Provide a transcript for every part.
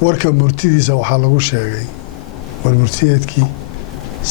warka murtidiisa waxaa lagu sheegay war murtiyeedkii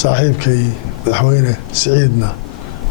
saaxiibkay madaxweyne Siciidna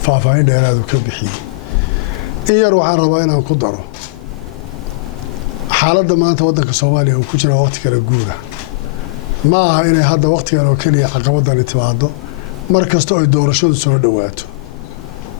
faahfaahin dheeraad uu ka bixiyay in yar waxaan rabaa inaan ku daro xaaladda maanta waddanka Soomaaliya uu ku jira waqti kala guura ma aha inay hadda waqtigan oo kaliya caqabadani timaado mar kasta oo doorashadu soo dhawaato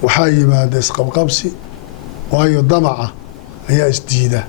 waxaa yimaada isqabqabsi waayo damaca ayaa isdiida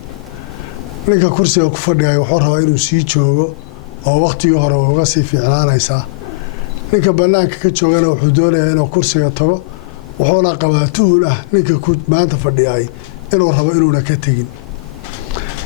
ninka kursiga ku fadhiya wuxuu rabaa inuu sii joogo oo waqtigii hore uga sii fiicnaanaysa ninka banaanka ka joogana wuxuu doonayaa inuu kursiga tago wuxuuna qabaa tuhun ah ninka maanta fadhiyay inuu rabo inuuna ka tegin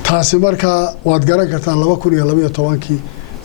taasi markaa waad garan kartaan 2012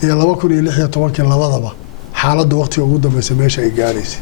iyo 2016 labadaba xaaladda waqtiga ugu dambeysay meesha ay gaaraysay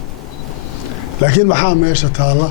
laakiin maxaa meesha taala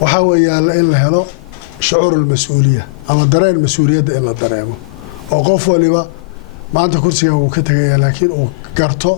waxa weeyaan in la helo shucuurul mas'uuliyya ama dareen mas'uuliyadda in la dareemo oo qof waliba maanta kursiga uu ka tagayaa laakiin uu garto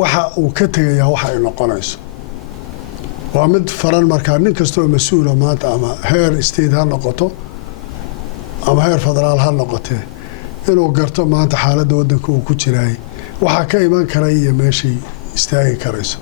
waxa uu ka tagayaa waxa ay noqonayso waa mid faran markaa nin kasta oo mas'uul ah maanta ama heer state ha noqoto ama heer federaal ha noqotee inuu garto maanta xaaladda waddanka uu ku jiray waxa ka iman kara iyo meeshay istaagi karayso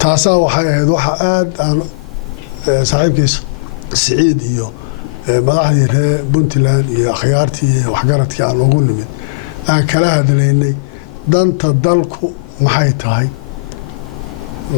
taasaa waxay ahayd waxa aad aan saaxiibkiisa Siciid iyo madaxdii reer Puntland iyo akhyaartii iyo waxgaradkii aan ugu nimid aan kala hadlaynay danta dalku maxay tahay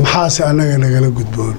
maxaase anaga nagala gudboon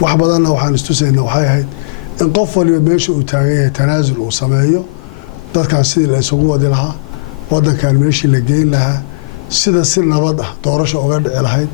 wax badanna waxaan istusaynaa waxay ahayd in qof waliba meesha uu taagan yahay tanaasul uu sameeyo dadkan sidii la isugu wadi lahaa waddankan meeshii la geyn lahaa sida si nabad ah doorasho uga dhici lahayd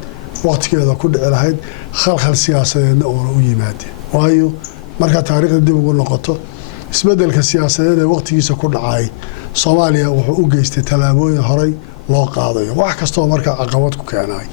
waqtigeeda ku dhici lahayd khalkhal siyaasadeedna uuna u yimaadeen waayo marka taariikhda dib ugu noqoto isbeddelka siyaasadeed ee waqtigiisa ku dhacay Soomaaliya wuxuu u geystay talaabooyin horey loo qaadayo wax kastoo markaa caqabad ku keenay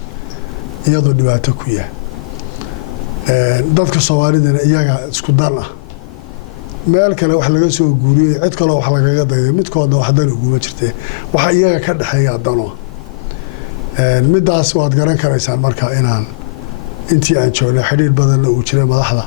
iyadoo dhibaato ku yahay dadka Soomaalidana iyaga isku dan ah meel kale wax laga soo guuriyay cid kale wax lagaga dayay midkoodna wax dan ugu jirtay waxa iyaga ka dhaxeeya dano midaas waad garan karaysaan markaa inaan intii aan joognay xiriir badan oo jiray madaxda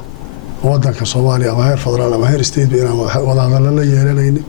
waddanka Soomaaliya ama heer federaal ama heer state inaan wada hadal la yeelanayno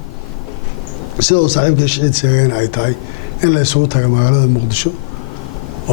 sidoo saaxiibkay Siciid sheegay ay tahay in la isugu tago magaalada Muqdisho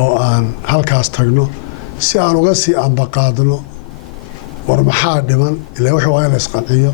oo aan halkaas tagno si aan uga sii ambaqaadno war maxaa dhiman ilaa waxa waa la isqanciyo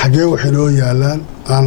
xagee wax inoo yaalaan aan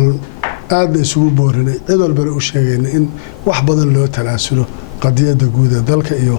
aad isugu boorinay cid walba u sheegayna in wax badan loo talaasulo qadiyada guud ee dalka iyo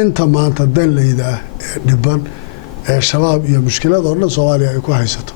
inta maanta danleyda ee dhiban ee shabaab iyo mushkilada oo dhan Soomaaliya ay ku haysato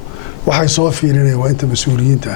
waxay soo fiirinayaan waa inta mas'uuliyiinta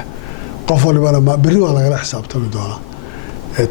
qof walbana ma bari waa laga xisaabtami doonaa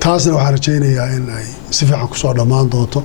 taasna waxaan rajaynayaa in ay si fiican ku soo dhamaan doonto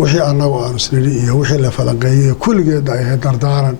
wixii anagu aan isniri iyo wixii la falanqeeyay kulligeed ay dardaaran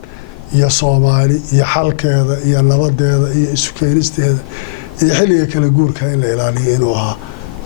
iyo Soomaali iyo xalkeeda iyo nabadeeda iyo isu keenisteeda iyo xilliga kala guurka in la ilaaliyo inuu ahaa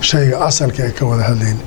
shayga asalka ay ka wada hadleen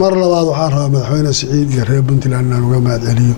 mar labaad waxaan rabaa madaxweyne Siciid iyo reer Puntland inaan uga mahadceliyo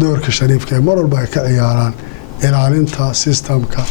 doorka shariifka ee mar walba ay ka ciyaaraan ilaalinta systemka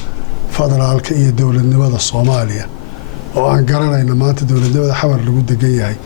federaalka iyo dowladnimada Soomaaliya oo aan garanayna maanta dowladnimada xawar lagu degan yahay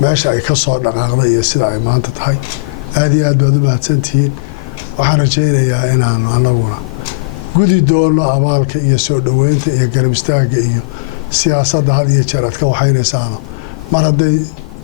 meesha ay ka soo dhaqaaqday iyo sida ay maanta tahay aad iyo aad baad u mahadsantihiin waxaan rajaynayaa inaan anaguna gudi doono abaalka iyo soo dhaweynta iyo garab istaagga iyo siyaasadda had iyo jeer aad ka waxaynaysaano mar hadday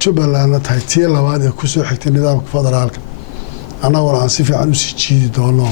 Jubbaland tahay tii labaad ee ku soo xigtay nidaamka federaalka annaguna aan si fiican u sii jiidi doono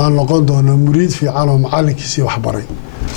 aan noqon doono muriid fiican oo macallinkiisii wax baray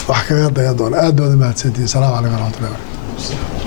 wax kaga dayan doono aad baad u mahadsantihiin salaamu calaykum waraxmatullaahi